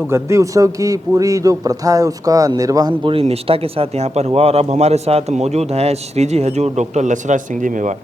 तो गद्दी उत्सव की पूरी जो प्रथा है उसका निर्वहन पूरी निष्ठा के साथ यहाँ पर हुआ और अब हमारे साथ मौजूद हैं श्री जी हजूर डॉक्टर लक्षराज सिंह जी मेवाड़।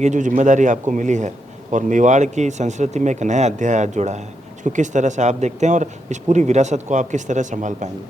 ये जो जिम्मेदारी आपको मिली है और मेवाड़ की संस्कृति में एक नया अध्याय आज जुड़ा है, इसको किस तरह से आप देखते हैं और इस पूरी विरासत को आप किस तरह संभाल पाएंगे?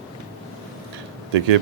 देखिए,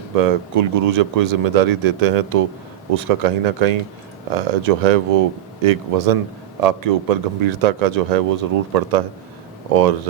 कुल गुरु जब कोई जिम्मेदारी देते हैं तो उसका कहीं ना कहीं जो है वो एक वज़न आपके ऊपर गंभीरता का जो है वो ज़रूर पड़ता है। और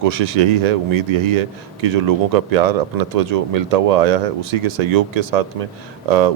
कोशिश यही है, उम्मीद यही है कि जो लोगों का प्यार अपनत्व जो मिलता हुआ आया है उसी के सहयोग के साथ में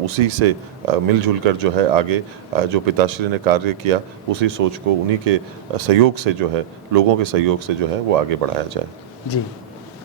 उसी से मिलजुल कर जो है आगे जो पिताश्री ने कार्य किया उसी सोच को उन्हीं के सहयोग से जो है, लोगों के सहयोग से जो है वो आगे बढ़ाया जाए। जी,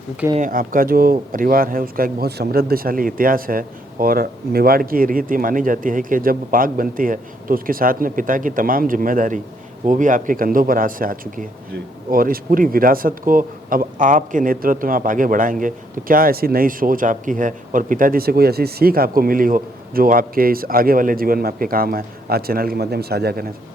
क्योंकि आपका जो परिवार है उसका एक बहुत समृद्धशाली इतिहास है और मेवाड़ की रीत ये मानी जाती है कि जब पाक बनती है तो उसके साथ में पिता की तमाम जिम्मेदारी वो भी आपके कंधों पर आज से आ चुकी है। जी। और इस पूरी विरासत को अब आपके नेतृत्व में आप आगे बढ़ाएंगे, तो क्या ऐसी नई सोच आपकी है और पिताजी से कोई ऐसी सीख आपको मिली हो जो आपके इस आगे वाले जीवन में आपके काम आए, आज चैनल के माध्यम से साझा करने से?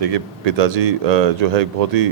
देखिए, पिताजी जो है एक बहुत ही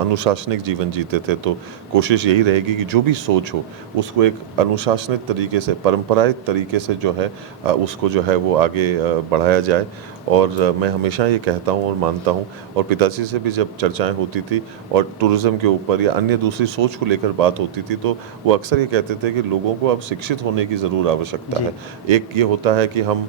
अनुशासनिक जीवन जीते थे, तो कोशिश यही रहेगी कि जो भी सोच हो उसको एक अनुशासनित तरीके से, परंपरागत तरीके से जो है उसको जो है वो आगे बढ़ाया जाए। और मैं हमेशा ये कहता हूँ और मानता हूँ, और पिताजी से भी जब चर्चाएं होती थी और टूरिज़्म के ऊपर या अन्य दूसरी सोच को लेकर बात होती थी तो वो अक्सर ये कहते थे कि लोगों को अब शिक्षित होने की ज़रूर आवश्यकता जी, है। एक ये होता है कि हम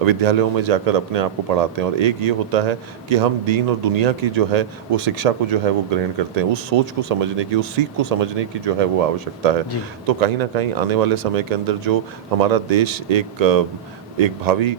विद्यालयों में जाकर अपने आप को पढ़ाते हैं, और एक ये होता है कि हम दीन और दुनिया की जो है वो शिक्षा को जो है वो ग्रहण करते हैं। उस सोच को समझने की, उस सीख को समझने की जो है वो आवश्यकता है। जी, तो कहीं न कहीं आने वाले समय के अंदर जो हमारा देश एक भावी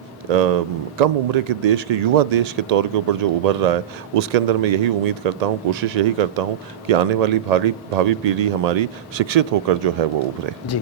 कम उम्र के देश के, युवा देश के तौर के ऊपर जो उभर रहा है, उसके अंदर मैं यही उम्मीद करता हूँ, कोशिश यही करता हूँ कि आने वाली भावी पीढ़ी हमारी शिक्षित होकर जो है वो उभरे। जी।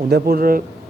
उदयपुर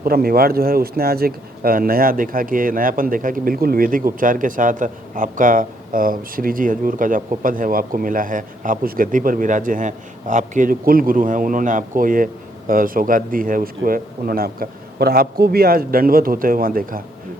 पूरा मेवाड़ जो है उसने आज एक नयापन देखा कि बिल्कुल वैदिक उपचार के साथ आपका श्री जी हजूर का जो आपको पद है वो आपको मिला है। आप उस गद्दी पर विराजे हैं। आपके जो कुल गुरु हैं उन्होंने आपको ये सौगात दी है, उसको उन्होंने आपका और आपको भी आज दंडवत होते हुए वहाँ देखा। जी।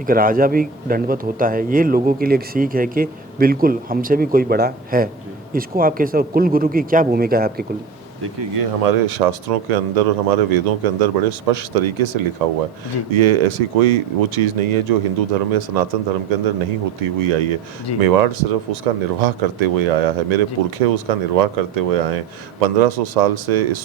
एक राजा भी दंडवत होता है, ये लोगों के लिए एक सीख है कि बिल्कुल हमसे भी कोई बड़ा है। जी। इसको आप कैसे, कुल गुरु की क्या भूमिका है आपके कुल? देखिए, ये हमारे शास्त्रों के अंदर और हमारे वेदों के अंदर बड़े स्पष्ट तरीके से लिखा हुआ जी, है। ये ऐसी कोई वो चीज़ नहीं है जो हिंदू धर्म या सनातन धर्म के अंदर नहीं होती हुई आई है। जी, मेवाड़ सिर्फ़ उसका निर्वाह करते हुए आया है, मेरे जी, पुरखे उसका निर्वाह करते हुए आए हैं। 1500 साल से इस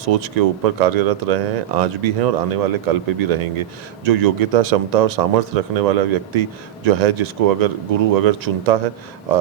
सोच के ऊपर कार्यरत रहे हैं, आज भी हैं और आने वाले कल पे भी रहेंगे। जो योग्यता, क्षमता और सामर्थ्य रखने वाला व्यक्ति जो है, जिसको अगर गुरु अगर चुनता है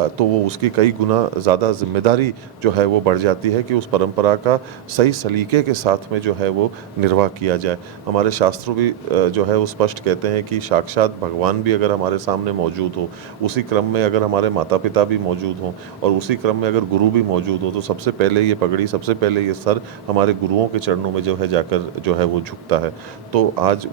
तो वो उसकी कई गुना ज़्यादा ज़िम्मेदारी जो है वो बढ़ जाती है कि उस परंपरा का सही सलीके के साथ में जो है वो निर्वाह किया जाए। हमारे शास्त्रों भी जो है वो स्पष्ट कहते हैं कि साक्षात भगवान भी अगर हमारे सामने मौजूद हो, उसी क्रम में अगर हमारे माता-पिता भी मौजूद हों और उसी क्रम में अगर गुरु भी मौजूद हो, तो सबसे पहले ये पगड़ी, सबसे पहले ये सर हमारे गुरुओं के चरणों में जो है जाकर जो है वो झुकता है। तो आज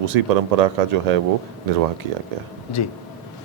उसी परंपरा का जो है वो निर्वाह किया गया। जी।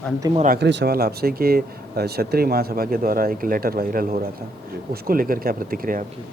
अंतिम और आखिरी सवाल आपसे कि क्षत्रिय महासभा के द्वारा एक लेटर वायरल हो रहा था, जी। उसको लेकर क्या प्रतिक्रिया आपकी?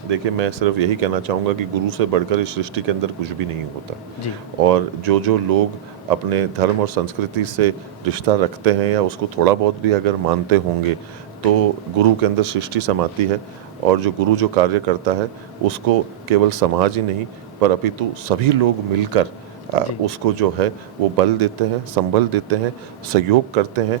देखिए, मैं सिर्फ़ यही कहना चाहूँगा कि गुरु से बढ़कर इस सृष्टि के अंदर कुछ भी नहीं होता। जी, और जो लोग अपने धर्म और संस्कृति से रिश्ता रखते हैं या उसको थोड़ा बहुत भी अगर मानते होंगे, तो गुरु के अंदर सृष्टि समाती है। और जो गुरु जो कार्य करता है, उसको केवल समाज ही नहीं, पर अपितु सभी लोग मिलकर जी, उसको जो है वो बल देते हैं, संबल देते हैं, सहयोग करते हैं,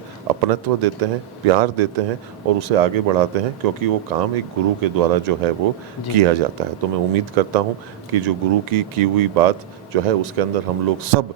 अपनत्व देते हैं, प्यार देते हैं और उसे आगे बढ़ाते हैं, क्योंकि वो काम एक गुरु के द्वारा जो है वो जी, किया जाता है। तो मैं उम्मीद करता हूँ कि जो गुरु की हुई बात जो है उसके अंदर हम लोग सब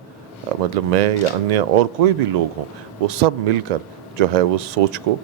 मतलब मैं या अन्य और कोई भी लोग हों, वो सब मिलकर जो है वो सोच को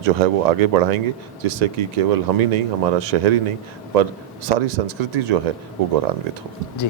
जो है वो आगे बढ़ाएँगे, जिससे कि केवल हम ही नहीं, हमारा शहर ही नहीं, पर सारी संस्कृति जो है वो गौरवान्वित हो। जी।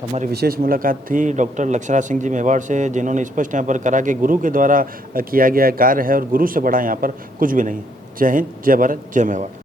तो हमारी विशेष मुलाकात थी डॉक्टर लक्षराज सिंह जी मेवाड़ से, जिन्होंने स्पष्ट यहाँ पर करा कि गुरु के द्वारा किया गया कार्य है और गुरु से बड़ा यहाँ पर कुछ भी नहीं है। जय हिंद, जय भारत, जय मेवाड़।